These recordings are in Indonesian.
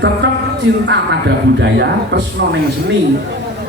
tetap cinta pada budaya, tresno ning seni.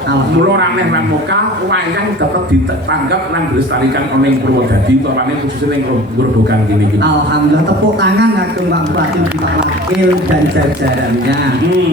Mula raneh lan muka wayang tetep ditanggap lan dilestarikan oleh Purwodadi utawane khususnya ning Grobogan kene iki. Alhamdulillah, tepuk tangan kagem Pak Bupati, Pak Wakil dan jajarannya.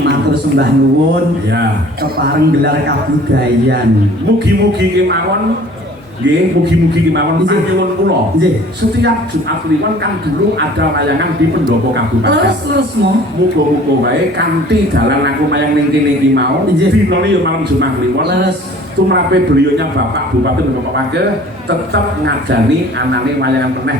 Matur sembah nuwun. Ya. Kepareng gelar kabudayan. Mugi-mugi kemawon nggih, mugi-mugi kemawon nyuwun kula. Setiap Jumat Kliwon kan dulu ada layangan di pendopo kabupaten. Leres mo. Muga-muga wae kanthi dalan aku mayang ning kene iki mau. Dinane ya malam Jumat Kliwon. Leres. Tumrape beliaunya Bapak Bupati dan Bapak Wakil tetap ngajani anane wayangan peneh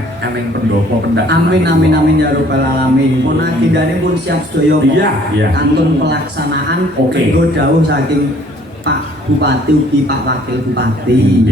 ning pendopo pendak. Amin amin amin ya rabbal alamin. Pun agendane pun siap sedaya. Iya. Kantun pelaksanaan Oke. dawuh saking Pak Bupati ugi Pak Wakil Bupati.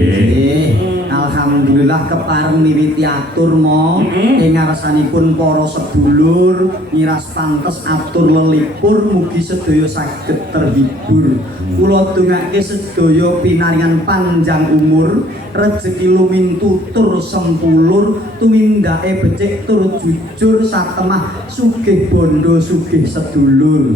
Alhamdulillah kepareng miwiti atur mo ing ngarsanipun para sedulur nyiras pantes atur lelipur mugi sedaya saged terhibur. Kula dongake sedaya pinaringan panjang umur, rejeki lumintutur sempulur, tumindake becik tur jujur satemah sugih bondo sugih sedulur.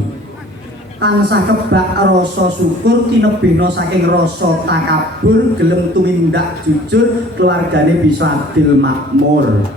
Tansah kebak rasa syukur tinebena saking rasa takabur gelem tumindak jujur keluargane bisa adil makmur.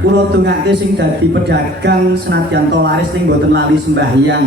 Kula dongake sing dadi pedagang senadyan to laris ning boten lali sembahyang.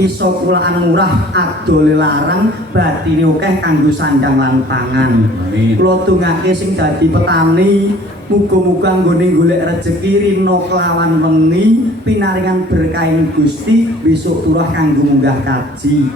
Iso kulaan murah adole larang batine akeh kanggo sandang lan pangan. Kula dongake sing dadi petani muga-muga nggone golek rejeki rina kelawan wengi pinaringan berkahin Gusti besok turah kanggo munggah kaji.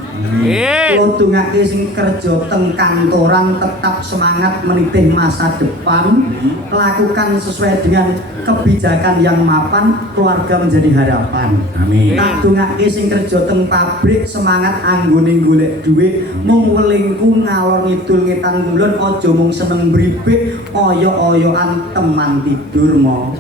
Kula dongake sing kerja teng kantoran tetap semangat menitih masa depan, lakukan sesuai dengan kebijakan yang mapan, keluarga menjadi harapan. Amin. Tak dongake sing kerja teng pabrik semangat anggone golek dhuwit, mung welingku ngalor ngidul ngetan kulon aja mung seneng mripik oyok-oyokan teman tidur mo.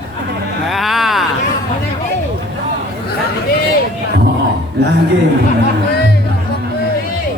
Oh, lah nggih.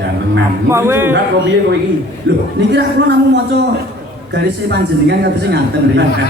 Ya tenan. Enggak kok piye kowe iki? Lho, niki ra kula namung maca garis panjenengan kados sing ngaten mriki.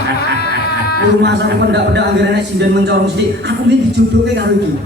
Rumah sak pendak-pendak anggere nek sinden mencorong sithik, aku nggih dijodohke karo iki.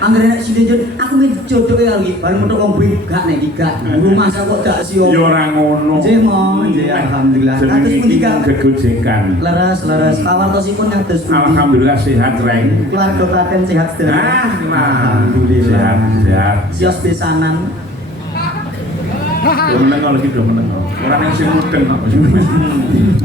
Anggere nek sinden aku nggih dijodohke karo iki. Bareng metu wong gak nek iki gak. Rumah sak kok dak sio. Ya ora ngono. Nggih, Mo, nggih alhamdulillah. Kados punika gegojekan. Leres pawartosipun kados pundi? Alhamdulillah sehat, Reng. Keluarga Klaten sehat sedaya. Alhamdulillah. Sehat. Sios besanan. Ya meneng lagi do meneng. Ora ning sing mudeng kok.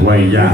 Wah iya.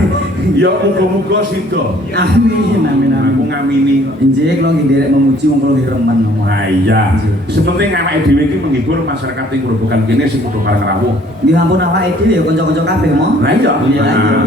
Ya muga-muga sida. Amin amin amin. Aku ngamini. Nggih kula nggih nderek memuji wong kula nggih remen ngomong. Nah iya. Sepenting awake dhewe iki menghibur masyarakat ing Grobogan kene sing padha kareng rawuh. Nggih ampun awake dhewe ya kanca-kanca kabeh mo. Lah iya.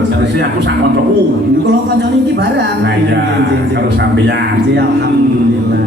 Terus aku sak kancaku. Niku kula kancane iki barang. Nah iya. Karo sampeyan. Nggih alhamdulillah.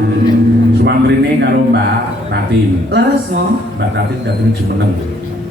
Suamrene karo Mbak Tatin. Leres mo. Mbak Tatin dateng Jumeneng.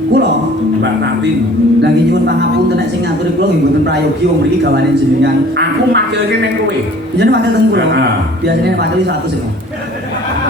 Kula Mbak Tatin. lah nggih nyuwun pangapunten nek sing ngaturi kula nggih mboten prayogi wong mriki gawane jenengan. Aku makilke ning kowe. Jenengan makil teng kula. Heeh. Biasane nek makil 100 sing.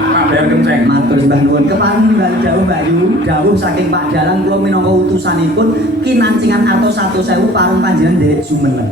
Pak bayar kenceng. Matur sembah nuwun kepareng Mbak Dawuh Mbak Yu, dawuh saking Pak Dalang kula minangka utusanipun kinancingan atos 100.000 parung panjenengan nderek Jumeneng.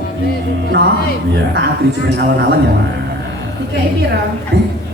No? Iya. Tak abri Jumeneng alon-alon ya. Dikai piro?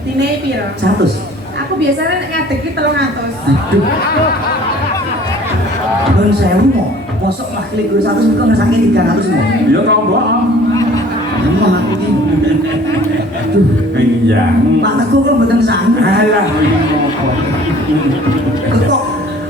Dinai piro? 100. Aku biasanya nek ngadeg ki 300. Aduh. Nun sewu mo, mosok makili gue 100 itu ngesake 300 mo. Ya tau mbok. Emang aku ini. Iya. Pak Teguh kok mboten sanggup. Alah Kok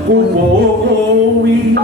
kubo kuwi.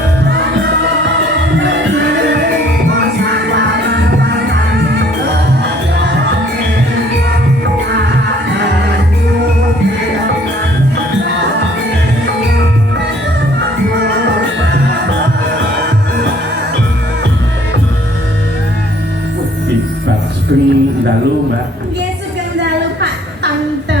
Sugeng dalu, Mbak. Nggih sugeng dalu Pak Tante.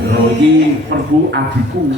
Lho iki perbu adikku.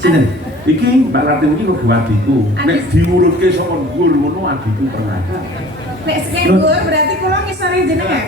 Sinten? Iki Mbak Latin iki perbu adikku. Nek diurutke saka dhuwur ngono adikku pernah. Nek sing dhuwur berarti kula ngisore jenengan.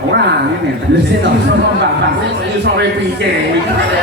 Ora ngene. Lha sik to. Saka Mbak Mbak ngisore piye iki.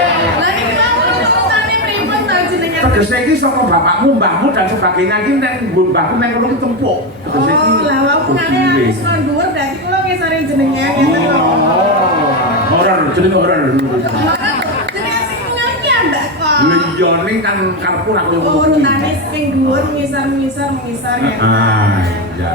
Tegese iki saka bapakmu, mbahmu dan sebagainya iki nek mbahku nek ngono ki tempuk. Tegese iki. Oh, lah wong ngene wis dhuwur berarti kula ngisore jenengan ngeten lho. Horor, jeneng horor. Jenengan sing ngerti ambak kok. Lha iya ning kan karepku aku yo ngono. Urutane sing dhuwur ngisor ya. Ya.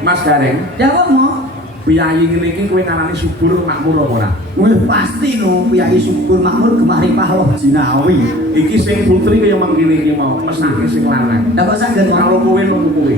Mas Gareng, Ya kok mau? piyayi ngene iki kowe ngarani subur makmur apa ora? Wih pasti no, piyai syukur makmur gemari pahloh jinawi. Iki sing putri kaya mangkene iki mau, mesake sing lanang. Lah kok saged Kalau kowe nunggu kowe.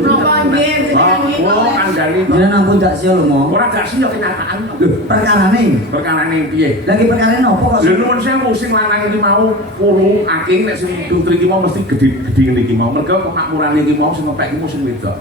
Napa nggih jenengan nggih. Oh, kandhane. jenengan ampun dak sia lho mau. Ora gak sih yo kenyataan. Lho, perkarane. Perkarane piye? Lagi perkarane nopo kok? Lha nuwun sewu sing lanang iki mau kulo aking nek sing putri iki mau mesti gedhe-gedhe ngene iki mau. Mergo kemakmurane iki mau sing ngepek iki mau sing wedok.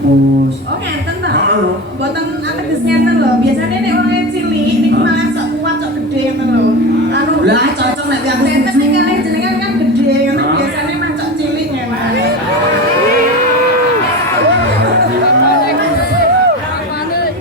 Mus. Oh ngeten to. Heeh. Boten ateges ngeten lho. Biasane nek wong cilik niku malah sok kuat sok gedhe ngeten lho. Anu Lah cocok nek aku Tenten setuju. ning kalih jenengan kan gedhe ngene biasane mah sok cilik ngene.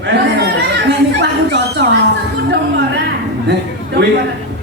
Nek niku aku cocok. Aku dong ora. Nek Kowe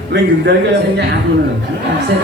ning gendal kaya minyak aku ngono. sik.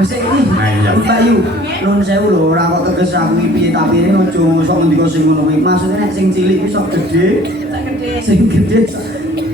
Wis iki. Nah, iya. Mbak Yu, nuwun sewu lho ora kok teges aku iki piye tapi ini ojo sok ngendika sing ngono kuwi. Maksudnya nek sing cilik iki sok gedhe, Sok gedhe. sing gedhe sok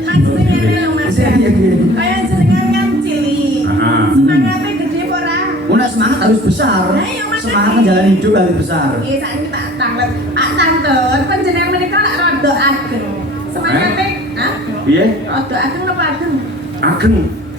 Maksudnya ngene lho Mas. Iya, iya. Kayak jenengan kan cilik. Heeh. Semangatnya gede apa ora? Nek semangat harus besar. Lah, iya, makanya. Semangat menjalani hidup harus besar. Iya, saiki tak tanglet. Pak Tante, panjenengan menika lak rada ageng. Semangatnya, hah? Piye? Rada ageng apa ageng? Ageng.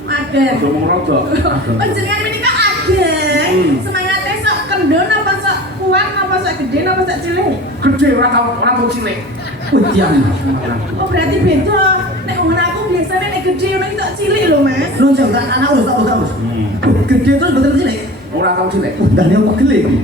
Ageng. Aja mung rada. Ageng. Panjenengan menika ageng. Semangatnya sok kendon apa sok kuat apa sok gede apa sok cilik? Gedhe ora tau cilik. Ujian. Oh, berarti beda. Nek umur aku biasanya nek gede nek sok cilik lho, Mas. Nuwun sewu tak anak terus. Gedhe terus betul cilik. Ora tau cilik. Undane apa gele iki?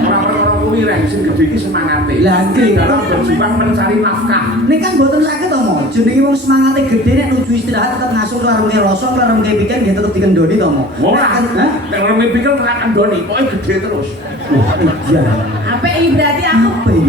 Ora perkara kuwi rek sing gedhe iki semangate. Lah, nggih. dalam berjuang mencari nafkah. Nek kan mboten saged to, Mo. Jenenge wong semangate gedhe nek nuju istirahat tetep ngasuh larunge rasa, larunge pikir nggih tetep dikendoni to, Mo. Ora. Hah? Nek ora mikir tekan andoni, pokoke gedhe terus. Iya. Apa ini berarti aku? Apa ini?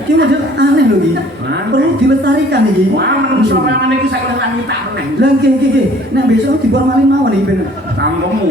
Ki model aneh lho iki. Perlu dilestarikan iki. Wah, menungso kaya ngene iki saiki ora ngitak meneh. Lah nggih. Nek besok dipormalin mawon iki ben. Tanggomu.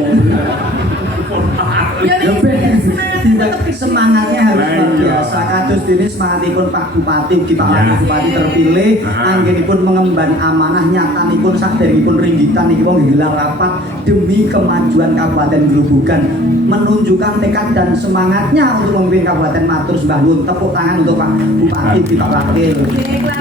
Ya Ya nek ben semangatnya tetep gede. semangatnya harus luar Iya. biasa. Kados dene semangatipun Pak Bupati ugi Pak Iya. Wakil Bupati terpilih anggenipun mengemban amanah nyatanipun saderengipun ringgitan niki wong gelar rapat demi kemajuan Kabupaten Grobogan, menunjukkan tekad dan semangatnya untuk memimpin Kabupaten Matur sembah nuwun. Tepuk tangan untuk Pak Bupati ugi Pak Wakil. Nggih, kula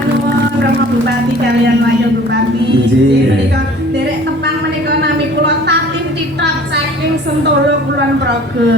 Romo Bupati kalian Wayo Bupati. Nggih. Menika derek tepang menika nami kula Tatin Citrat saking Sentolo Kulon Progo,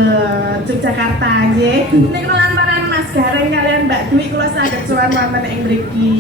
Yogyakarta nggih. Niku lantaran Mas Gareng kalian Mbak Dwi kula saged sowan wonten ing mriki.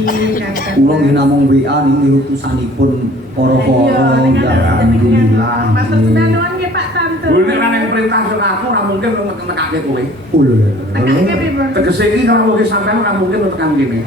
Kula nggih namung WA niki utusanipun para-para ya alhamdulillah. Matur nuwun nggih Pak Tante. Lho nek ana perintah saka aku ora mungkin nekake kowe. Tekake pripun? Tegese iki kalau kowe sampean ora mungkin tekan kene.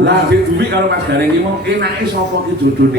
Lah dik duwi karo Mas Gareng iki mau enake sapa ki dodone.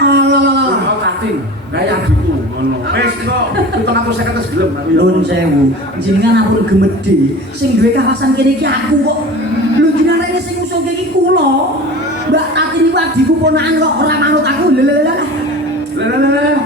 Oh, Tatin, kaya adikku ngono. Wis kok 750 wis gelem aku ya. Nuwun sewu, jenengan ampun gemedhe. Sing duwe kawasan kene iki aku kok. Lho jenengan rene sing usul iki kula. Mbak Tati niku adikku ponakan kok ora manut aku. Lho. Lah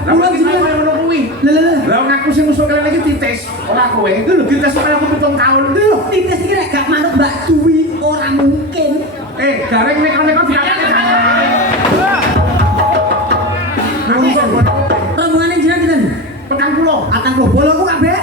kok iki kowe ngono kuwi. Lah wong aku sing usul kene iki titis, ora kowe. Lho titis sampe aku 7 tahun. Lho, titis iki nek gak manut Mbak Dwi ora mungkin. Gareng nek-nek diangkat. Rombongane jenengan dinten? 40. Atang kok boloku kabeh.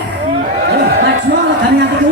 Lajmo legane atiku.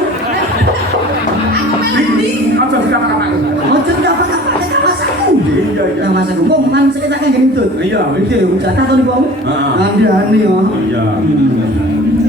Aku melodi. Aja dikapa-kapaku. Ojo dapat apa nek masaku. Iya. Nah masaku kok man sekitar kang gendut. Iya, Iki jatah to niku. Heeh. Andane yo. Iya.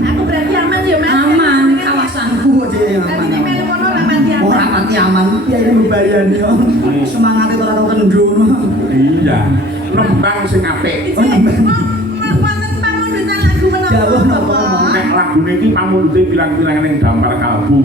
Aku berarti aman ya Mas. Aman kawasanku dhewe Tapi nek aman. melu kono ora pati aman. Ora pati aman, piye iki mbayani yo. Semangate ora tau kendhono. Iya. Nembang sing apik. Wonten pamundutan lagu menapa? Jawab napa? Nek lagune iki pamundute pirang-pirang ning dampar kalbu.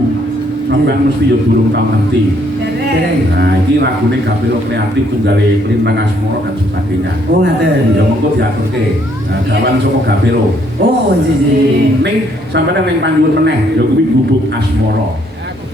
Sampeyan mesti ya durung tau ngerti. Derek. Nah, iki lagune Gapiro kreatif tunggale Lintang Asmoro dan sebagainya. Oh ngaten. Ya mengko diaturke. Nah, gawan saka Gapiro. Oh jiji. Ning sampeyan ning panjuwun meneh ya kuwi Gubuk Asmoro.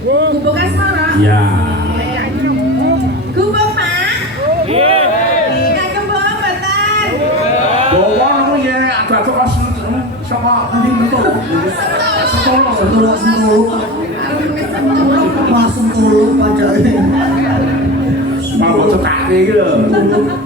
Gubuk Asmoro. Ya. Gubuk Pak. Nggih. Kagem bawa mboten. Bawa Sentuluk. Wah sentuluk padahal. Mau cetake iki lho.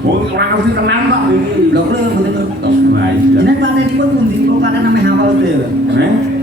Wong ora ngerti tenan kok iki. Lho kok mboten ngertos. Wah iya. Jeneng klatenipun pundi? Kok paten name hafal dhewe.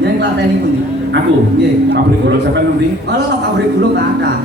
Jeneng klatenipun pundi? Aku. Nggih. Pabrik gula sampean nanti. Kalau pabrik gula kathah.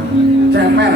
Ceper.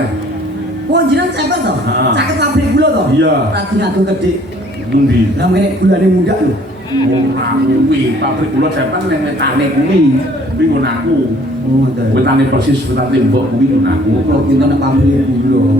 Oh jeneng cepet to? Heeh. Caket pabrik gula to? Iya. Radi ngadu gedhe. Endi? Lah menek gulane muda lho. Ora kuwi, pabrik gula ceper ning wetane kuwi. Kuwi ngono aku. Oh ngoten. Wetane persis wetane tembok kuwi ngono aku. Kok kinten nek pabrik gula.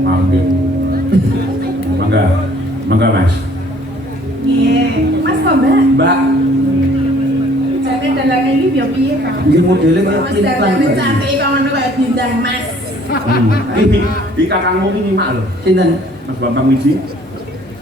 Pabrik. Mangga Mas. Iya, Mas kok Mbak? Mbak, Jane dalange iki yo piye to? Nggih modele kaya Mas klip lan. dalane cantik kok ngono kaya bintang Mas. Iki kakangmu iki nyimak lho. Sinten? Mas Bambang Wiji.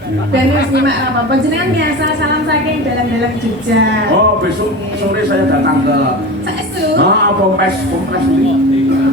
Dan wis nyimak apa panjenengan biasa salam saking dalang-dalang Jogja. Oh, besok sore saya datang ke Saestu. Kompres ini.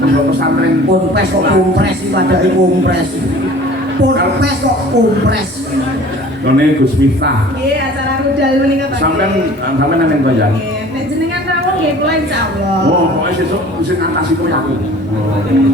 Pondok pesantren. Ponpes kok kompres iki padake kompres. Ponpes kok kompres. None Gus Miftah. Nggih, acara rudal menika to. Sampean nang Banjar. Nggih, nek jenengan rawuh nggih kula insyaallah. Oh, pokoke sesuk sing ngatasi kowe aku.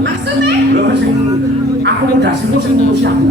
Maksudnya? Lho sing akomodasimu sing ngurusi aku.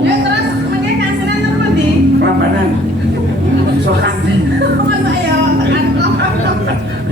Ya terus mengke kasinan nang pundi? Prambanan. Iso kandi. Masa ya tekan kok.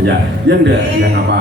Ya, ya ndak, ya enggak apa.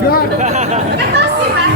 Ketos sih, Pak.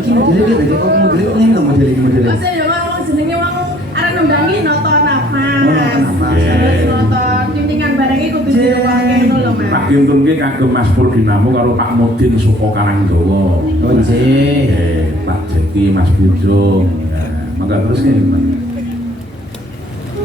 Iki modele piye to? Kok modele kok ngene to modele iki modele. Masa ya wong jenenge wong arep nembangi noto nafas. nafas. Terus noto tintingan barang iki kudu direwake ngono lho, Mas. Pak Kintunke kagem Mas Pur Dinamo karo Pak Mudin Suko Karangdawa. Oh nggih. Pak Jeki, Mas Bujung. Ya, mangga terus ini.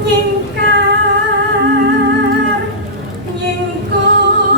Nyingkar nyingkur.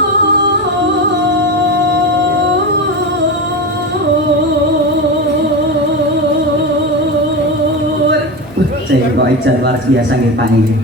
Saya kok ijan luar biasa nggih Pak iki.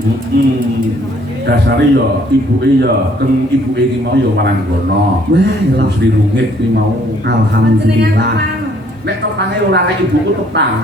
Dasare ya ibuke ya teng ibuke iki mau ya Waranggono. Wah, lho. Terus dirungit kuwi mau. Jenengan Alhamdulillah. tepang. Nek topange ora nek ibuku tepang.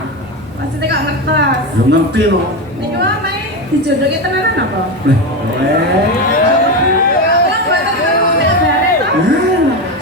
Maksudnya kok ngetos. Ya ngerti lho. Niki wae mae dijodohke tenanan apa?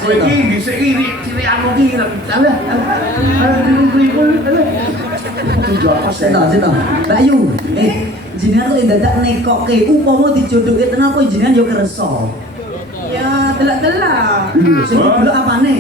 Kowe iki dhisik iki cilik anu iki. Alah. Sita. Mbak Yu, jenengan kok dadak nekoke upama dijodohke tenan kok jenengan yo kersa. Ya, delok-delok. Sing delok apane?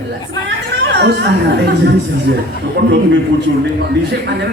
Delok semangate mau lho. Oh, semangat iya. Padha duwe bojone kok dhisik pancen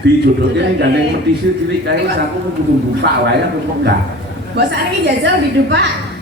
dijodohke ning gandeng petisi cilik kae aku kudu buka wae aku megah. Mbok sakniki jajal di Dupak.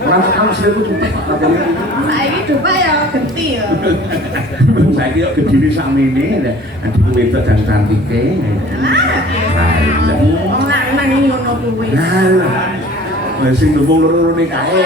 Ora tekan sirku tumpek katanya. Saiki Dupak ya genti ya. Saiki kok gedine sakmene lha adikku wedok dan cantike. Lah, wong lanang iki ngono kuwi. Alah. Wes sing ndung loro-lorone kae.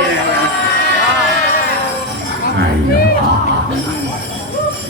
Ayo.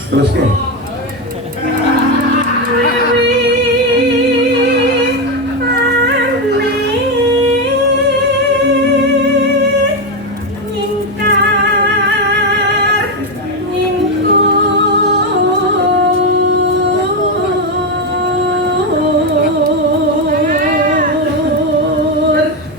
Terus ke?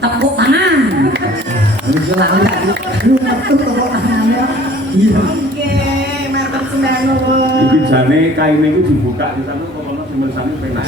Tepuk tangan. Wis lalu lu metu tepuk tangannya. Iya. Oke, matur sembah nuwun. Iki jane kaine iku dibuka di sana kok ono sing mersane penak.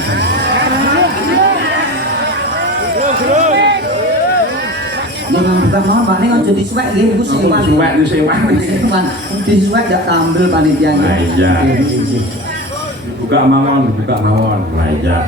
Jangan buka mau Pak ning aja disuwek nggih Bu sewan. Suwek disewan. Sewan. Disuwek gak tampil panitianya. Lah iya. Buka mawon. Lah iya.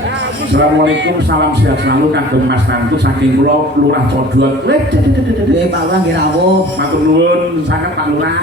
Assalamualaikum, salam sehat selalu kagem Mas Nantu saking kula Lurah Codot. Nggih Pak Lurah nggih rawuh. Matur nuwun sanget Pak Lurah.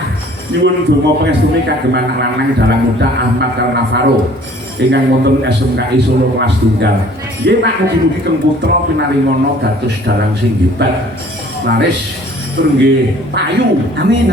Nyuwun donga pangestune kagem anak lanang dalang muda Ahmad Karnavaro ingkang wonten SMKI Solo kelas tunggal. Nggih Pak, mugi-mugi keng putra pinaringono dados dalang sing hebat. Laris tur nggih payu. Amin.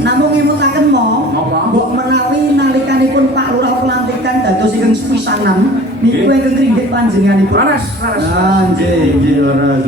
Namung ngemutaken mo, Napa? mbok menawi nalikanipun Pak Lurah pelantikan dados ingkang sepisanan niku Nggih. ingkang kringgit panjenenganipun. Laras. Ah, nggih laras.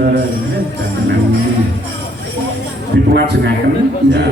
Dipulajengaken. Ya.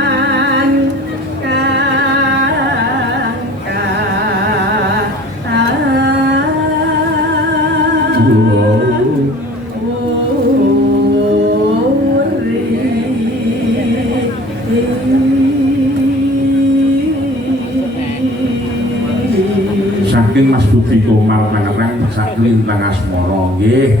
Saking Mas Budi Komal Tangerang saking Lintang Asmara nggih.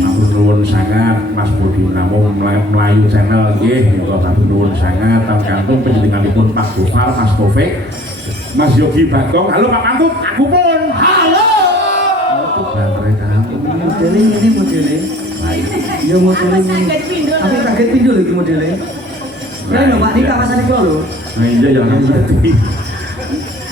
Matur nuwun sangat Mas Budi namung Melayu Channel nggih. Matur nuwun sangat kangtung panjenenganipun Pak Gofar, Mas Taufik, Mas Yogi Bagong. Halo Pak Pantut, aku pun. Halo. Itu baterai kamu. Modele ini modele. Ya modele ini. Aku kaget pindho lho iki modele. Ya lho Pak, niki kawasan iki lho. Nah iya ya ngerti.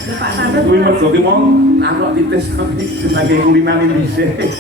Pak Santun. Kuwi mergo ki mau anak titis sebagai kulinan dhisik.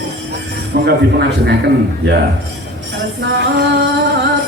Monggo dipun ajengaken. Ya. Tresna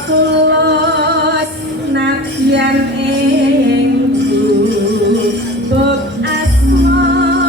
tulus nadyan ingku bab asmara.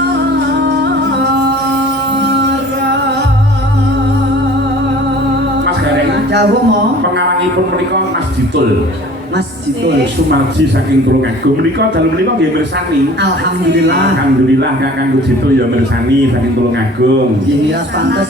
Mas Gareng, Jawab mo, pengarangipun menika Mas Jitul. Mas Jitul. Sumarji saking Tulungagung menika dalem menika nggih mirsani. Alhamdulillah. Alhamdulillah Kakang Jitul ya mirsani saking Tulungagung. Nggih miras pantes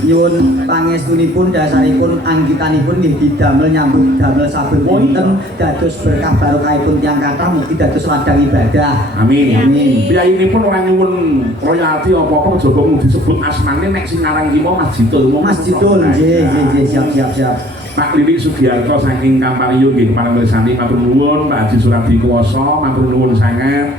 nyuwun pangestunipun dasaripun anggitanipun nggih didamel nyambut damel saben wonten dados berkah barokahipun tiyang kathah mugi dados ladang ibadah. Amin. Amin. Piyayinipun ora nyuwun royalti apa-apa aja kok disebut asmane nek sing ngaran ki mau Mas Jitul. Mas Jitul nggih siap. Pak Lili Sugiarto saking Kampariyo nggih panamirsani matur nuwun, Pak Haji Suradi Kuwasa matur nuwun sangat.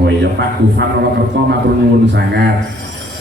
Oh iya Pak Gufan Rolokerto matur nuwun sangat.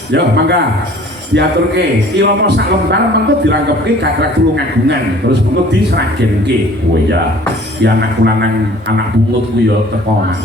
Ya mangga diaturke ilmu sak lembar mengko dirangkepke gagrag Tulungagungan terus mengko diseragenke. Oh iya ki anakku lanang anak bungut ku ya teko nang.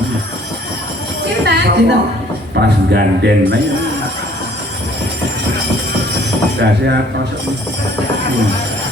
Cinta. Pas ganden lah ya. Sehat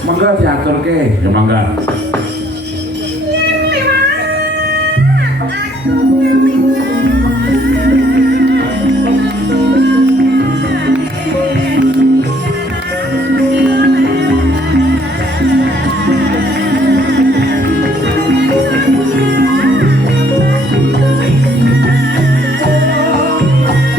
mangga diaturke ya mangga.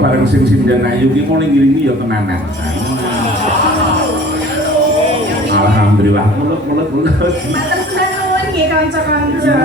bareng sing dan ayu ki mau ning ngiringi ya tenanan. Alhamdulillah mulut. Matur suwun nggih kanca-kanca.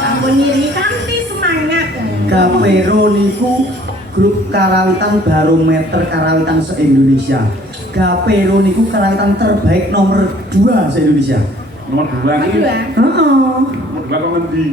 Ampun ngiringi kanthi semangat. Gapero niku grup karawitan barometer karawitan se-Indonesia. Gapero niku karawitan terbaik nomor 2 se-Indonesia. Nomor 2 iki. Heeh. Nomor 2 kok ngendi?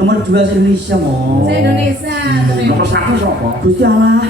Nomor 2 se-Indonesia mo. Se-Indonesia. Nomor 1 sapa? Gusti Allah.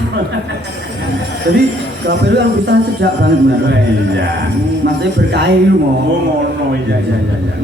Jadi Gapero yang bisa sejak banget benar. Iya. Maksudnya berkah lu mo. Oh ngono iya.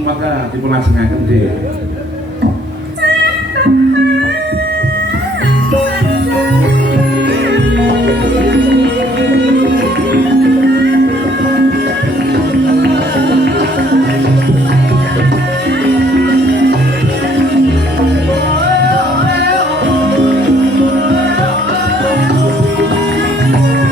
Maka dipun lajengaken Dik.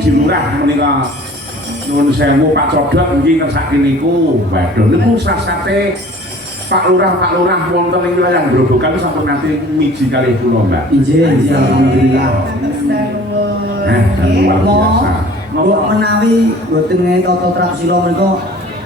Muji Lurah menika nuwun sewu Pak Codot nggih ngersake niku. Waduh niku sasate Pak Lurah wonten ing wilayah Grobogan sampun nanti miji kalih kula, Mbak. Injih, alhamdulillah. Luar biasa. Mbok menawi boten ngehi tata traksila menika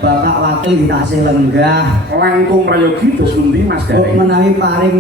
Bapak Wakil tasih lenggah. Langkung prayogi dos pundi Mas Mbok Garing? menawi paring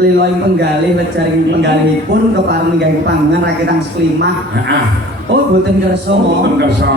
liloing penggalih lejaring penggalihipun kepareng nggih panggungan rakitan seklimah. Heeh. Oh, boten kersa mo. Boten kersa.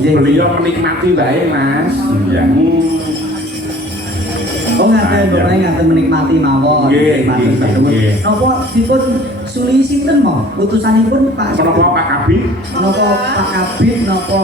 Nggih. Beliau menikmati wae, Mas. Iya. Oh ngaten bapak ngaten menikmati mawon. Nggih, nggih. Napa dipun suli sinten mo? Utusanipun Pak. Menapa Pak Kabid? Napa Pak Kabid napa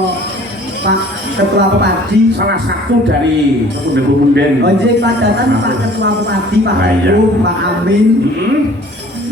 Pak Ketua Pepadi? Salah satu dari pemunden-pemunden. Oh nggih padatan Pak Ketua Pepadi, Pak Iya. Agung, Pak Amin,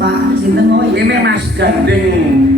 Pak sinten mo? Ini Mas Gandeng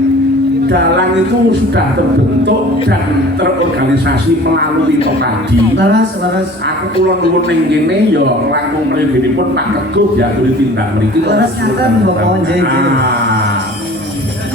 Dalang itu sudah terbentuk dan terorganisasi melalui Pepadi. Leres. Aku kula nuwun ning kene ya langkung mriyinipun Pak Teguh ya tuli tindak mriki. Leres ngaten Bapak nggih.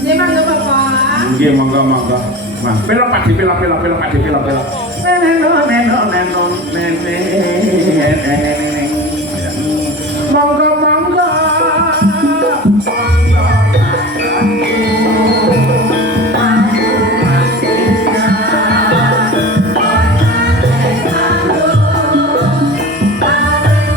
Nggih mangga Bapak. Nggih monggo. Mas, pelo Padi. Monggo.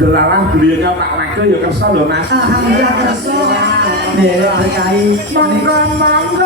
Delalah beliaunya Pak Wakil ya kersa lho Mas. Alhamdulillah kersa. Nggih berkahi. Monggo Pak Wakil.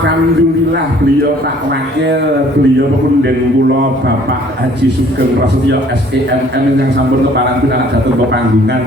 Alhamdulillah beliau Pak Wakil, beliau pemunden kula Bapak Haji Sugeng Prasetyo SEMM yang sampun keparangipun anak dateng pepanggungan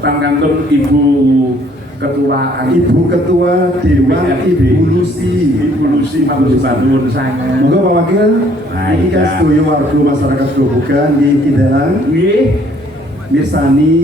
pangkantun Ibu Ketua Dewan Ibu Lucy matur nuwun sanget. Moga Pak Wakil iki kan sedaya warga masyarakat Grobogan nggih kindalang Nggih. mirsani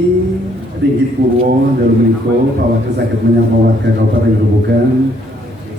Ringgit Purwo dalu menika Pak Wakil saged menyapa warga Kabupaten Grobogan.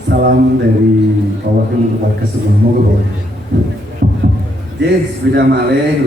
Salam dari Pak Wakil untuk warga semua. Moga Pak Wakil. Nggih, sepeda malih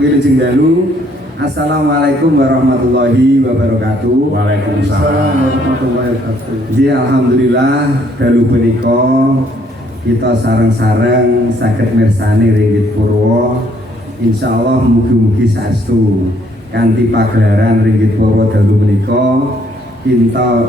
wilujeng dalu. Assalamualaikum warahmatullahi wabarakatuh. Waalaikumsalam warahmatullahi wabarakatuh. Nggih, alhamdulillah dalu punika kita sareng-sareng saged mirsani Ringgit Purwo. Insyaallah mugi-mugi saestu kanthi pagelaran Ringgit Purwo dalu menika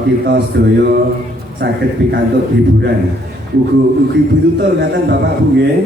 kita sedaya saged pikantuk hiburan. Ugi pitutur ngaten Bapak Bu nggih.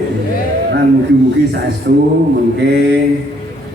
Lan mugi-mugi saestu mengke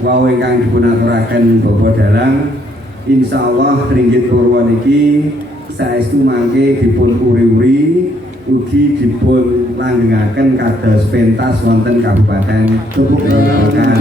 wau ingkang dipunaturaken Bapak Dalang insyaallah Ringgit Purwo niki saestu mangke dipun uri-uri ugi dipun langgengaken kados pentas wonten Kabupaten Grobogan.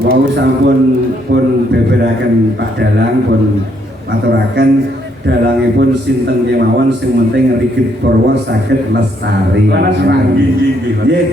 Wau sampun pun beberaken Pak Dalang pun aturaken dalangipun sinten kemawon sing penting Rigit Purwo saged lestari. Laras nggih. Nggih,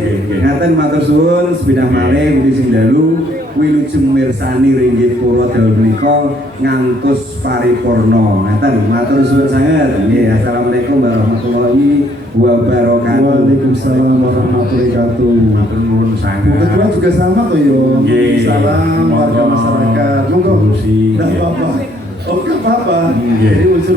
ngaten matur suwun sebidah malih mugi sing dalu wilujeng mirsani Ringgit Purwo dalu menika ngantos paripurna. Ngaten matur suwun sanget. Nggih, assalamualaikum warahmatullahi wabarakatuh. Waalaikumsalam warahmatullahi wabarakatuh. Matur nuwun sanget. Bu Ketua juga sama toh yo. Nggih. Salam warga masyarakat. Monggo. Tidak apa-apa. Oh, nggak apa-apa. Nggih. Jadi unsur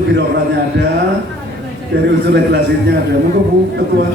birokratnya ada, dari unsur legislatifnya ada. Monggo Bu Ketua.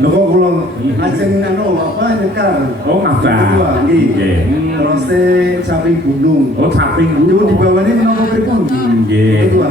Lho kok kula ajeng anu apa nyekar. Oh, ngabah. Ketua nggih. Nggih. Terus samping gunung. Oh, samping Yo di bawah ini menapa pripun? nggih. Ketua.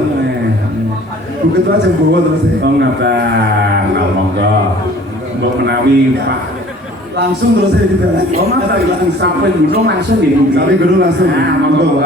Bu Ketua ajeng bawa terus. Oh, ngaten. Monggo. Mbok menawi Pak. Langsung terus kita. Oh, ngaten. Samping gunung langsung nggih. Samping gunung langsung. Nah, monggo.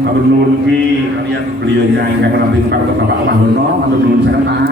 Matur nuwun ki kalian beliaunya ingkang menawi Pak Bapak Wahono, matur nuwun sanget Pak.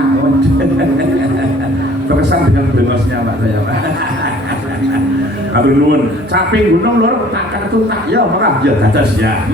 Terkesan dengan bebasnya Pak saya Pak. Matur nuwun. Samping gunung lur tak kartu tak ya ora ya dados ya.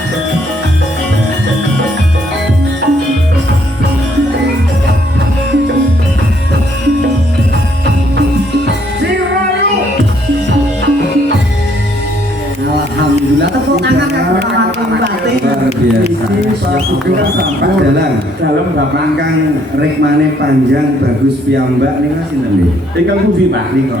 biasa. Iki Pak Sugeng Pak Dalang. Dalam Bapak Ingkang rikmane panjang bagus piyambak nika sinten nggih? ingkang pundi Pak? Nika.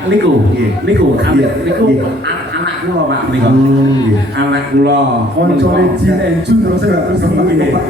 Niku, Nggih. niku, Iya. niku Iya. anak kula Pak niku. Oh nggih. Anak kula. koncone Jin Enjun terus enggak terus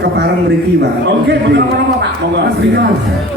Kepareng mriki, Pak. Oke, monggo Pak, monggo. Mas Rino.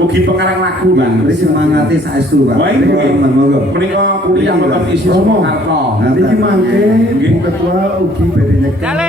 Ugi pengarang lagu Pak. Wis semangate saestu, Pak. Wah, ini Monggo. menika kuliah mboten isi Romo. Soekarno. Niki mangke Bu Ketua ugi badhe nyekel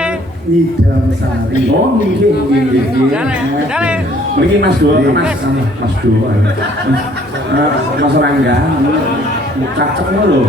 Ngidam Sari. Oh, nggih, nggih, nggih. Mriki Mas Do, Mas Do. Mas Rangga. Cacek lho.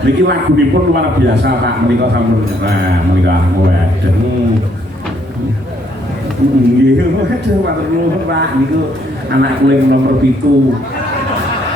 Niki lagunipun luar biasa Pak menika sampun. Nah, menika waduh. Nggih, waduh matur nuwun Pak niku anak kula nomor 7.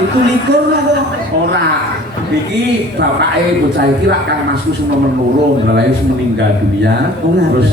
Itu likur lah kok. Ora, niki bapake bocah iki lak Kang Masku sing nomor loro, lha wis meninggal dunia. Oh, ngaten. Terus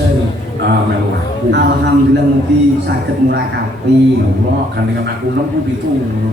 melu aku. Alhamdulillah mugi saged murakabi. Allah gandeng anakku 6 ku 7 ngono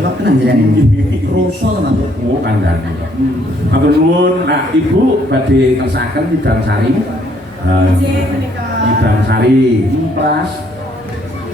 Kok tenan jenengan. Rasa to, Mas. Oh, kandhane. Matur nuwun. Nah, Ibu badhe ngersaken Idang Sari. Nggih menika. Idang Sari plus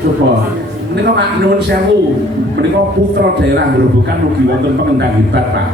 coba menika Pak nuwun sewu. Menika putra daerah Grobogan ugi wonten pengendang hebat, Pak.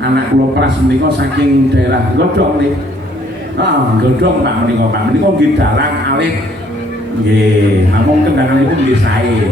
Anak kula pras menika saking daerah Godhong nih. Godhong Pak menika Pak. Menika nggih dalang alit. Nggih, namung kendanganipun nggih sae.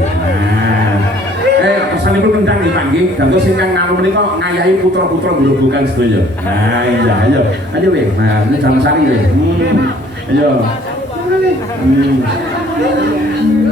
Nah, pesanipun kendang nggih Pak nggih. Dados ingkang ngalu menika ngayahi putra-putra Grobogan sedaya. Nah, iya, ayo. Ayo weh. Nah, ini Jalan Sari weh. Ayo.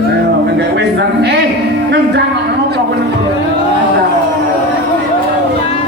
Ayo, ngendang wis dan ngendang apa kowe ngendang.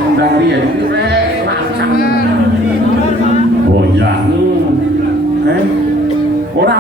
Ngendang riyen rancang. Oh iya. Ora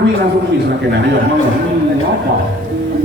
kuwi langsung kuwi sakenane yo monggo. Apa?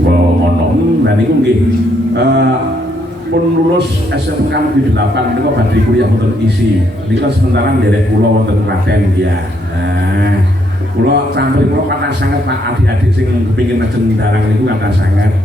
Wah, ngono. Lah niku nggih pun lulus SMK Negeri 8 niku badhe kuliah wonten isi. Niku sementara nderek kula wonten Klaten ya. Nah, kula santri kula kathah sanget Pak adik-adik sing kepengin ajeng darang niku kathah sanget.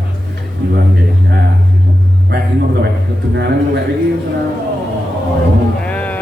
Iya nggih. Ya. Wek iki monggo wek kedengaran wek iki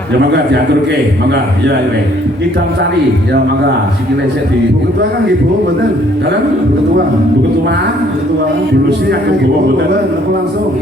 ya mangga diaturke, mangga ya wek. Idam Sari, ya mangga sikile sik di Bu Ketua kan nggih Bu, mboten. dalam Bu Ketua. Bu Ketua. Ketua. Dulu sih aku bawa mboten. Aku langsung.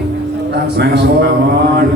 Langsung pamon.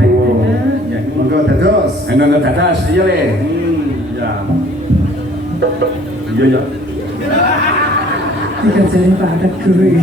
Ya. Monggo dados. Enggak dadas, iya le. Ya. Iya ya. Dikerjain Pak Teguh iki.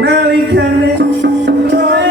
Nalikane roe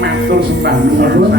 Matur sembah Sampun,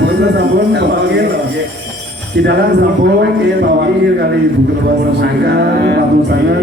Bunda sampun Wakil. Di dalam sampun Pak Wakil kali Ibu Ketua Sangat, matur sangat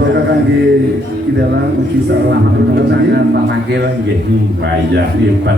berkah kangge di dalam uji sarana Matur sangat Pak Makil nggih. Wayah hebat.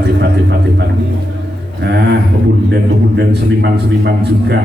Nah, pemunden seniman juga.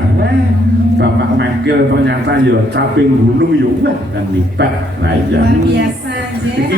Bapak Makil ternyata ya caping gunung ya dan libat. Wayah. Luar biasa aja. Iki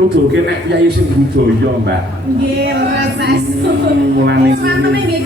nuduhke nek piyayi sing budaya, Mbak. Nggih, ora saestu. Mulane Sampeyan nggih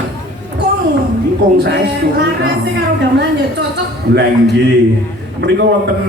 Kung saestu. Larase karo gamelan ya cocok. Lah nggih. Menika wonten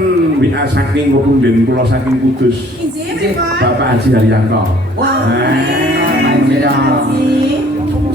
WA saking pemunden kula saking Kudus. Injih, Pak. Bapak Haji Haryanto. Wah,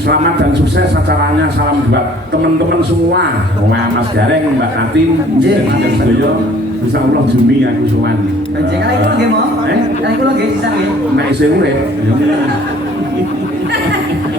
Selamat dan sukses acaranya. Salam buat teman-teman semua. Wah, Mas Gareng, Mbak Tatin, dan Mas Doyo. Insya Allah Juni aku sowan. Jangan lagi lagi mau. Lagi lagi sisa nggih. Nek isih urip.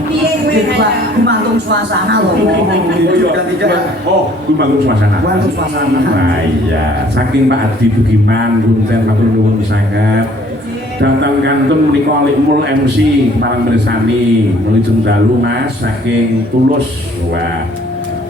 Piye kowe Pak, kaya? kumantu bangun suasana loh. Tidak. Oh, kuwi bangun suasana. Bangun suasana. Nah iya, saking Pak Adi Budiman, punten matur nuwun sanget. Datang kantun menika Likmul MC marang mirsani, mulujeng dalu Mas saking Tulus. Wah.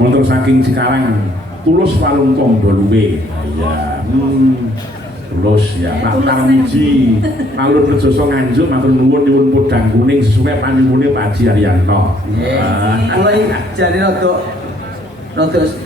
Motor saking Cikarang, Tulus Walung Tondo luwe. Iya. Tulus ya, Pak Tarmuji, Palur Rejoso Nganjuk, matur nuwun nyuwun podang kuning sesuai panyuwune Pak Haji Haryanto. Kula iki jane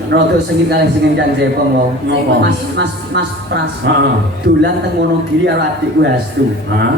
rada sengit kalih sing Kang Jepong wae. Mas Pras. Heeh. Dolan teng Wonogiri karo adikku Hastu.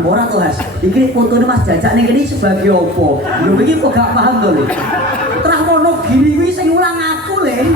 Ora to Has. Iki fotone Mas Jajak ning kene sebagai opo? Lho iki kok gak paham to lho. Terah Wonogiri kuwi sing ulang aku lho.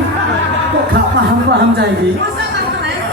Kok gak paham-paham saiki? Masa tak kelas?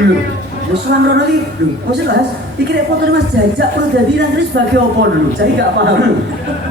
Lho, musuhan rono iki. Lho, kok sih Has? Iki nek fotone Mas Jajak perlu dadi nang kene sebagai opo lho? Jadi gak paham.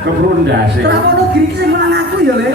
Keprun ndase. Terah Wonogiri iki sing ulang aku ya lho.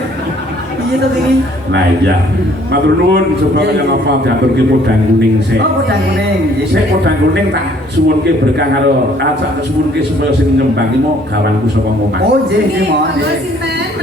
Piye to iki? Nah iya, matur nuwun coba kaya napa diaturke podang kuning sik. Oh, podang kuning. Sik podang kuning tak suwunke berkah karo tak suwunke supaya sing nyembang iki mau gawanku saka ngomah. Oh, nggih, mohon. Monggo sinten?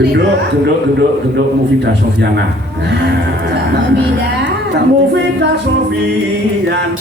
Genduk Mufidah Sofiana. Mbak Mida. Mufidah Sofiana.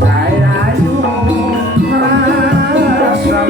Saya ayu rasa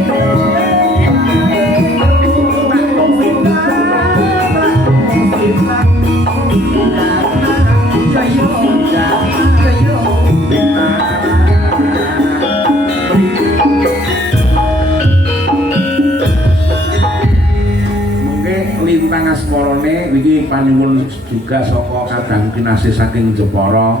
lintang asmarane iki panyuwun juga saka kadang kinasih saking Jepara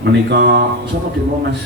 menika sapa dewa Mas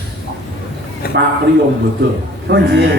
Pak Priyambada. Oh nggih.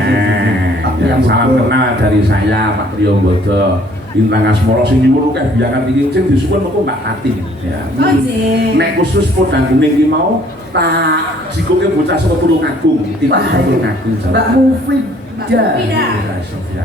Yang salam kenal dari saya Pak Priyambada. Lintang asmara sing nyuwun akeh biyangan iki sing disuwun mengko Mbak Tati. Ya. Oh nggih. Nek khusus podang kuning iki mau tak jikoke bocah saka Tulungagung. Tulungagung. Mbak Mufidah.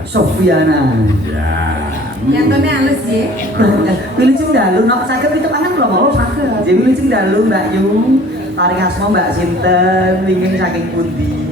Sofiana. Ya. Nyatane halus nggih. Wilujeng dalu nok saged pitukangan kula mau saged. Jadi wilujeng dalu Mbak Yu. Paring asma Mbak sinten wingking saking pundi?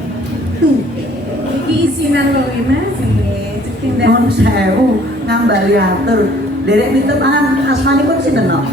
Iki isinan lho Mas nggih. Ceking Nuwun sewu ngambali atur. Derek pitukangan asmanipun sinten nok?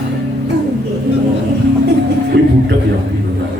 Kuwi budek ya.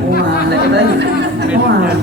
Wah, lek ketemu. Wah.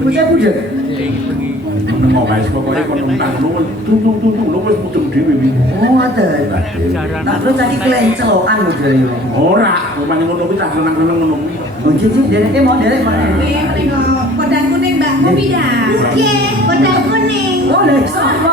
Bocah budek. Nemu guys, pokoknya kon nuntang nuwun tung lho wis mudeng dhewe iki. Oh, ngoten. Tak terus cari kelencelokan budaya. Ora, rupane ngono kuwi tak seneng-seneng ngono kuwi. Oh, jadi derek mau derek mau. Nggih, menika podang kuning Mbak Mufidah. Nggih, podang kuning. Oh, lek sapa?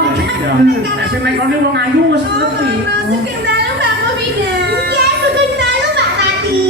Nek sing nek kene wong ayu wis ngerti. Sugeng dalu Mbak Mufidah. Iya, sugeng dalu Mbak Tati.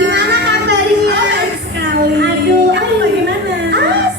Gimana kabarnya? Baik sekali. Aduh, bagaimana?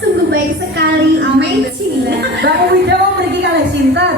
sungguh baik sekali. Amazing. Mbak Mufidah mau mriki kalih sinten?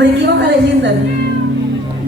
Mriki mau kalih sinten?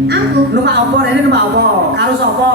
Aku, Numpak apa? Rene numpak apa? Karo sapa?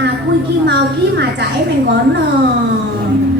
aku iki mau ki macake ning kono.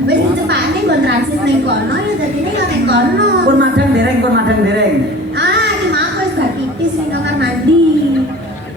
Wis dicepakne nggon transit ning kono, ya dadine ya ning kono. Pun madang dereng. Iki mau aku wis bar pipis ning kamar mandi.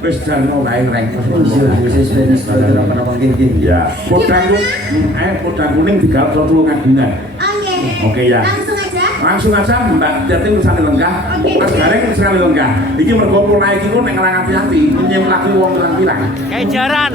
Wis jano wae rek. Wis apa-apa nggih. Ya, podang kuning digarap saka Tulungagungan. Oke. Oke ya. Langsung aja. Langsung aja Mbak Jati urusan lengkap. Mas Gareng sekali lengkap. Iki mergo pola iki kok nek ngelang ati-ati nyemlaki wong pirang-pirang. Kejaran.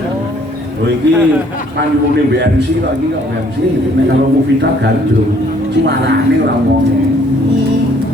Oh iki panyuwune BMC kok iki kok BMC nek karo Mufidah gandrung. Cuarane ora wonge.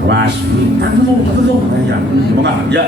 Was, tanggung. Ya, semoga ya.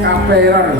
Kaperan.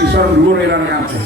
Isor dhuwur eran kabeh.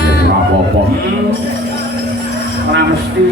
Ya ora apa-apa. Ora mesti.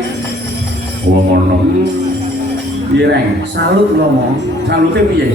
Oh ngono. Piye Reng? Salut lho mo. Salute piye?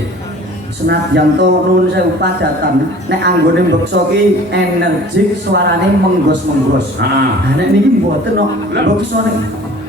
Senadyan to nuwun sewu padatan nek anggone mbeksa ki energik suarane menggos-menggos. Heeh. Nah nek niki mboten kok mbeksa nek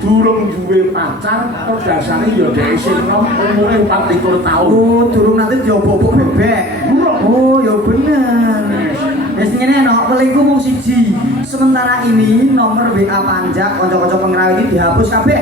Durung duwe pacar, kok dasane ya dhek isih nom umure 24 taun. oh durung nanti diobok-obok bebek. Oh ya bener. Wis ngene no, pelingku mung siji. Sementara ini nomor WA panjak kanca-kanca pengrawi iki dihapus kabeh.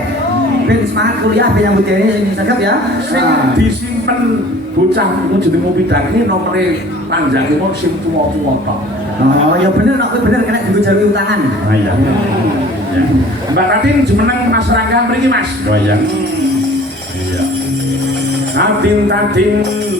Ben semangat kuliah ben nyambut dene sing sagep ya. Sing disimpen bocah ku jeneng Pidane nomere panjake mung sing tuwa-tuwa tok. Oh ya bener no, kuwi bener kena dienggo jalur utangan. Ah iya. Mbak Tatin jumeneng Mas Rangga mriki Mas. Oh iya. Iya. Tatin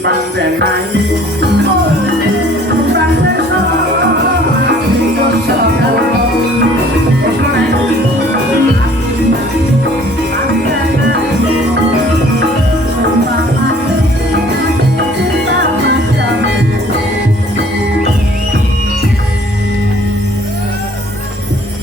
pantenai.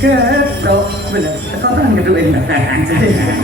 Gedok, bener. Kau kan gedok ini. Alhamdulillah.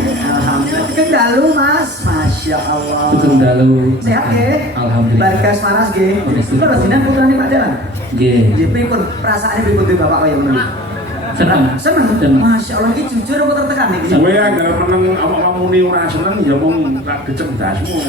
Kendalu Mas, masya Allah. Sugeng dalu. Sehat ge? Alhamdulillah. Barkas paras ge. Kau rasinan putrane Pak Jalan. Nggih. Jadi pripun perasaane pripun tuh Bapak kaya ngono? Seneng. Seneng. Seneng. Masya Allah iki jujur apa tertekan iki? Kowe anggere meneng apa muni ora seneng ya mung tak kecerdasmu.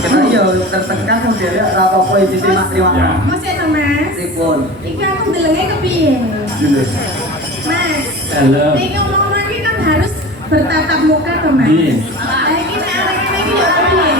Kita iya tertekan modelnya ora apa-apa iki terima-terima. Ya. Mas ya Mas. Pripun? Iki aku delenge kepiye? Mas. Halo. Nek ngomong-ngomong iki kan harus bertatap muka to Mas. Iya. Lah iki nek arek-arek iki ya kepiye?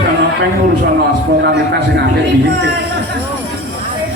Kalau pengen urusan spontanitas yang ada di sini.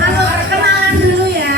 Halo, kenalan dulu ya.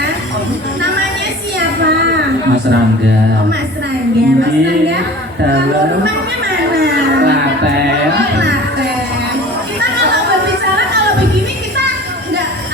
Namanya siapa? Mas Rangga. Oh, Mas Rangga. Mas Rangga. Kalau rumahnya mana? Klaten. Oh, Klaten. Kita kalau berbicara kalau begini kita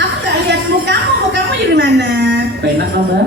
aku nggak lihat mukamu. Mukamu dari mana? Penak kok, Mbak?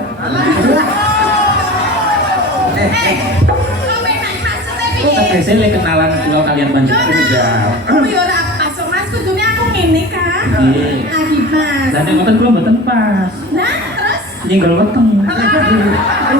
Kok penak maksudnya piye? Tegese lek kenalan kula kalian panjenengan. Kamu ya ora pasok Mas, kudune aku ngene kan. Nggih. Lagi Mas. Lah nek ngoten kula mboten pas. Nah, terus Nyenggol weteng. lu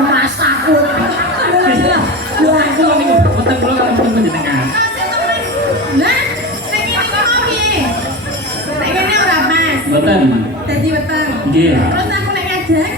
Mas takut. Wah, kula niku weteng kula kalian panjenengan. Nah, nek ngene iki mau piye? Nek ngene ora pas. Mboten. Dadi weteng. Nggih. Terus aku nek ngajak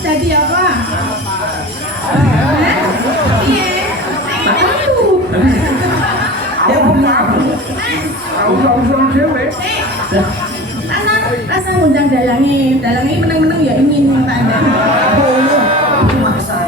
dadi apa? Hah? Piye? Nek ngene usul dhewe. Rasa ngundang dalange meneng-meneng ya ingin Pak Anda. Masa.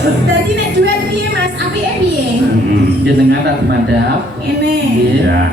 Jadi nek duet piye Mas? Apike piye? Jenengan tak dimadhap. Ini. Ya.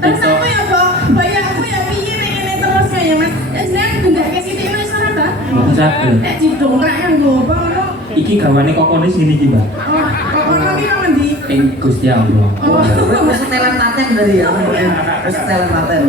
Terus aku ya, Kok. Bayar aku ya piye nek ngene terus ya Mas? Ya jenengan gendake sithik wis ora ta? Mboten saged. Nek didongkrak yang gopo ngono. Iki gawane kokone sini iki, Mbak. Oh, kok ono ki nang ndi? Ing Gusti Allah. Oh, Wis setelan paten dari ya. Wis setelan paten.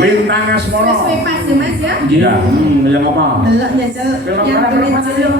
Lintang asmara. Wis bebas ya Mas ya? Nggih. Ya, yang apa? Delok jajal yang cilik.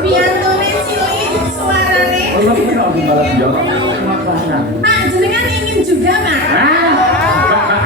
Piantone cilik suarane. Kalau kita di barat Jawa. Pak, jenengan ingin juga, Pak?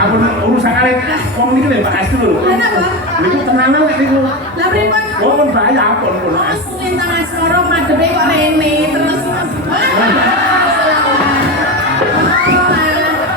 Aku urusan kali wong niki lho Pak Astu lho. Kenapa? Niku tenanan nek niku. Lah pripun? Oh, pun bahaya pun. Oh, lintang asmara madhepe kok rene terus.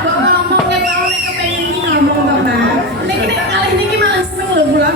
Kok ngomong nek mau nek kepengin iki ngomong to, Pak. Nek kalih niki malah seneng lho kula.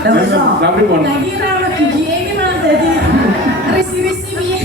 Lah pripun? Lah iki ra ono gigike iki malah dadi risi-risi piye.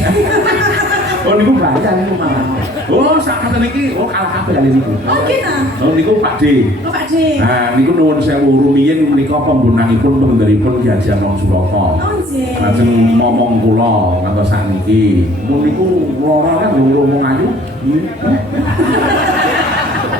Oh niku bahaya niku malah. Oh, sak kata niki kalah kabeh kali niku. Oh, gitu. Oh niku Pak D. Oh, Pak D. Nah, niku nuwun sewu rumiyin menika pembunangipun penggenderipun Ki Haji Among Suraka. Oh, nggih. Lajeng momong kula ngantos sakniki. Mun niku lara kan lho ngomong ayu.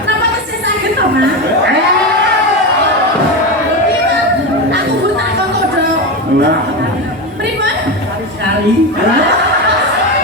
Napa tesih saged to, Mas? Aku buta kok kodho. Lah, Pripun? Sekali.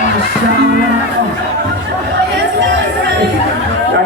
Masya Allah. Ya sekali.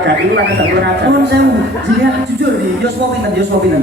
agak itu lagi tak beraca. Nuwun sewu, jenengan jujur nih, Yoswa pinten?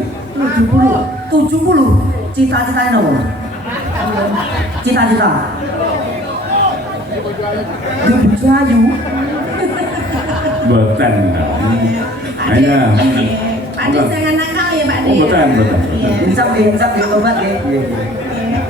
70. Cita-citanya nopo? Cita-cita. Jojo ayu. Boten. Hanya. Pak De jangan nakal ya Pak De. Oh, boten. Insap di obat ya.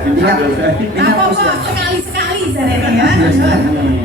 Ingat Apa kok sekali-sekali jarene ya.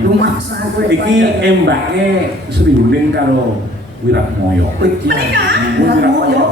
rumah saya. Iki embake Sri Huning karo Wiratmoyo. Menikah? Wiratmoyo.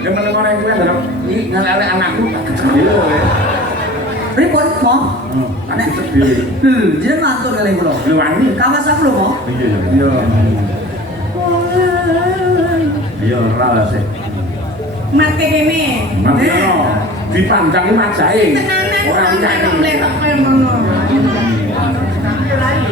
Ya meneng orang kuwi adalah iki ngalale anakku tak kecil lho. Pripun, Mo? Tak kecil. Jeneng matur kali kula. Lho wani. Kawas aku lho, Mo. Iya. Iya ora lah sih. Mate kene. Mati ono. Dipandang majahe. Tenanan Ora orang nyai. karo mletok koyo ngono.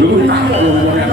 Lho tak kok ngomongnya.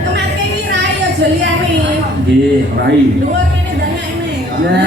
Kemate iki rai aja liyane. Nggih. Rai. Dhuwur kene banyak ini. Ya.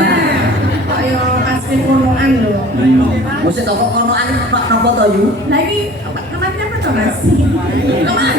Kaya pasti konoan lho. Mesti toko konoan napa to yu? Lah iki namanya apa to Mas?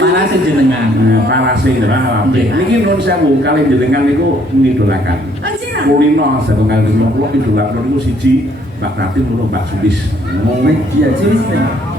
Mana sih jenengan? Parasing lah. Niki nuwun sewu kalih jenengan niku ngidolakan. Oh, sira. Kulino setunggal kula idolakan niku siji Mbak Pratin loro Mbak Sulis. Ngomong dia jenis.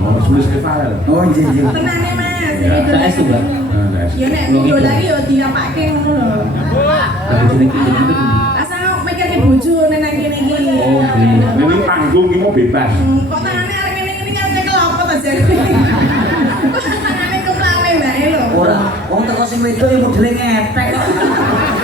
Oh, Sulis Kefael. Oh, nggih. Tenane Mas. Saya itu, Mbak. Ya nek idolari yo diapake ngono lho. Tapi jeneng itu. Rasa mikirke bojo nang kene iki. Oh, nggih. Ini panggung iki mau bebas. Kok tangane arek ngene iki kan cekel apa to jare. Kok tangane keplawe wae lho. Ora, wong teko sing wedok ya modele ngetek kok.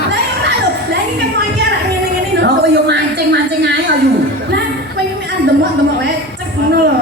Lah iki tak lho. Lah iki kan mau iki arek ngene-ngene lho. Lah kok yo mancing-mancing ae ayu. Lah kowe iki mek demok-demok wae cek ngono lho.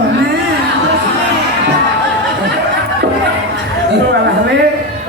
Itu alah le.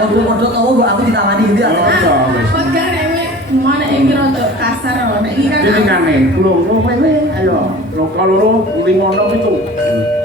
Podo-podo tahu kok aku ditawani gitu ya. Kok gak nek mana iki rada kasar lho. Nek iki kan Jenengane kula kowe ayo. Loko loro 5 6 itu.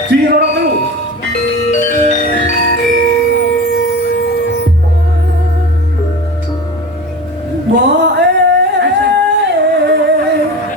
Ji loro telu. Bo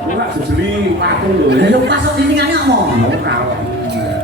Ora sejeli patung lho. Lha yo pas kok dindingane kok mo.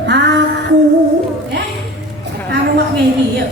Aku kamu kok ngene yuk.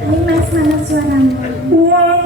Ini Mas mana suaramu? Wong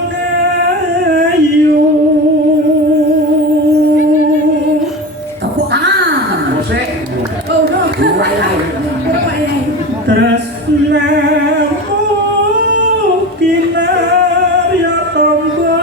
ayu. tepuk tangan. Musik. Oh, no. Bapak ya. Tresnamu kinarya tombo.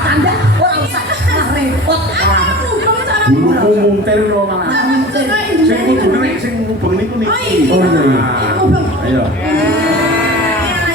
Tanda ora usah repot. Buluku muntir lho malah. Sing kudune nek sing mubeng niku niki. Oh iya. Ayo.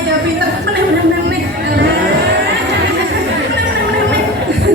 Ya pinter. Meneh.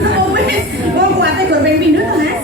Oh wis, wong kuwate goreng pindho to, Mas.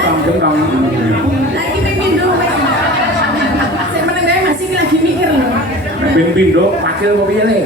gentong. Lagi ping pindho wis. Sing meneng wae Mas iki lagi mikir lho. Ping pindho pakil kok piye le?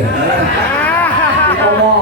Kalau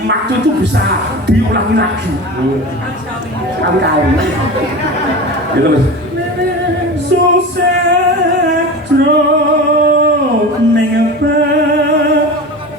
waktu itu bisa diulangi lagi. Kali-kali. Gitu Mas. Susetro ning batenku.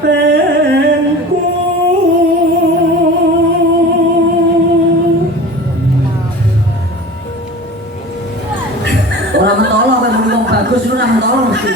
Ora mentolo kowe muni wong bagus itu ora mentolo mesti.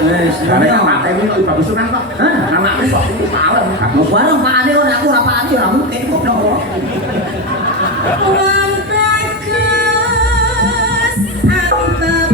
Wis, Karena mateni itu bagus kan kok. Anakku kok palem. Mau bareng pakane kok aku ora pakane ora mungkin kok. Wong bagus antep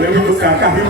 Lebih buka kaki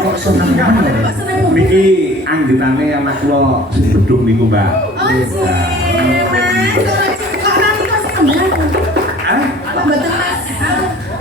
Kok seneng banget. Niki anggitane anak kula sing bedhug niku, Mbak. Oh sih, Mas. Kok nanti kok sembang? Hah? Kok mboten Mas?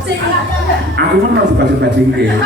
Sing Aku kan harus bajing-bajingke. Lah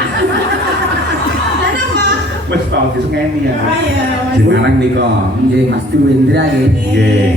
napa? Wis tau disengeni ya. Oh iya, Mas. Sekarang nika. Nggih, Mas Duwendra nggih. Nggih.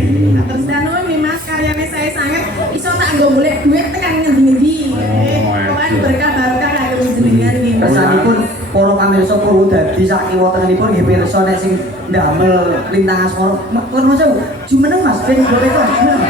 Terus danun nih Mas, karyane saya sangat iso tak nggo golek duit tekan ngendi-ngendi. Pokoknya berkah barokah kanggo jenengan nggih. Kesanipun para pamirsa Purwodadi saking wontenipun nggih pirsa nek sing ndamel lintang asmara. Pun Mas jumeneng Mas ben golek kok jumeneng.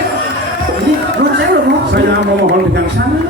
Ini nuwun sewu lho, Mas. Saya memohon dengan sangat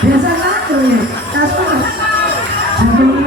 Biasa laku ini. Asmara. Jumeneng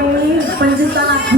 pencipta lagu.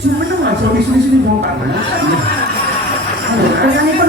Jumeneng Mas. aja sini-sini bongkar. Kesanipun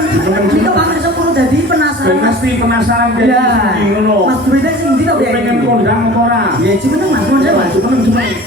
kita pamirsa Purwodadi Ben penasaran. mesti penasaran Ya. kayak ngono. Mas Duwendra sing ndi to, Dek? Pengen kondang apa ora? Ya jumeneng Mas, nuwun sewu.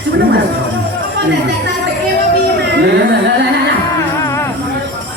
Jumeneng Mas. Apa nek tarik-tarike apa piye Mas? Lah.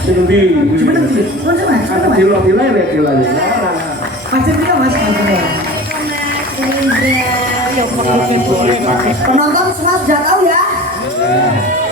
Sing ndi? Jumeneng sih. Nuwun sewu Mas. Jumeneng Mas. Dilo-dilo ya dilo. Macet dia Mas. Penonton semua sudah tahu ya?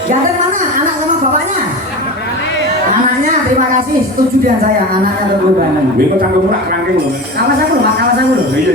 Ganteng mana? Anak sama bapaknya? Anaknya, terima kasih. Setuju dengan saya. Anaknya berperubahan. Kowe kok cangkem ora kerangke lho. Kawas aku loh, Pak. Kawas aku loh. Iya.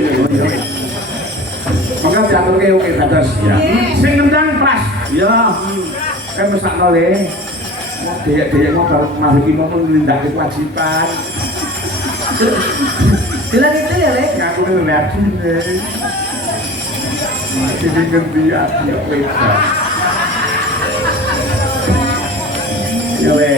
Maka diaturke oke dados ya. Sing ngendang pras. Ya. Kan mesakno le. Dek-dek mau karo mariki mau nindakake kewajiban. Bilang itu ya, Lek. Ngaku lihat sini. Ini ngerti ya, ya beda. Ya le.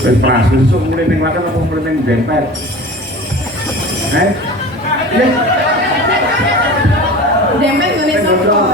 Ben pras besok mulai ning lakan apa mulai ning dempet. Iya. Dempet ngene Ning sapa? godhong.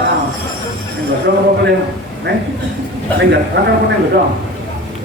Ning godhong apa paling? Ning lakan apa ning godhong?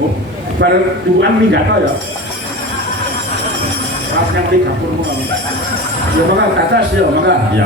Oh, bareng duaan minggat to ya. Pas yang di dapurmu kamu. Ya maka ke atas ya maka. Ya.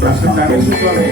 Pas kendali suka le.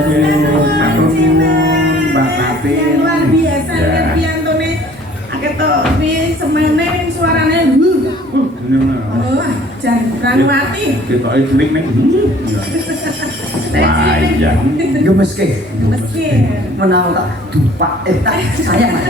Matur nuwun Mbak Tati. Yang luar biasa Ya. lihat piantone akeh to piye semene suarane oh jan Ranwati Ketoke cilik ning. Wah, iya. Gemeske. meski Menawa tak dupak tak sayang Mas.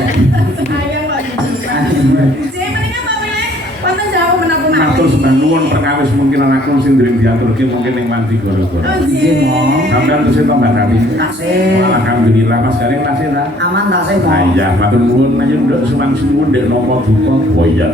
sayang kok jadi mendingan Mbak Wile wonten jauh menapa Matur sembah nuwun perkawis mungkin anakku sing dereng diaturke mungkin ning Wanti Goro-goro. oh Nggih, Mong. Sampeyan terus to Mbak Tati. Tasih. Alhamdulillah Mas Garing tasih ta. Aman tasih, Ah Mong. iya, matur nuwun ayo nduk suwang suwun ndek napa duka. Oh iya.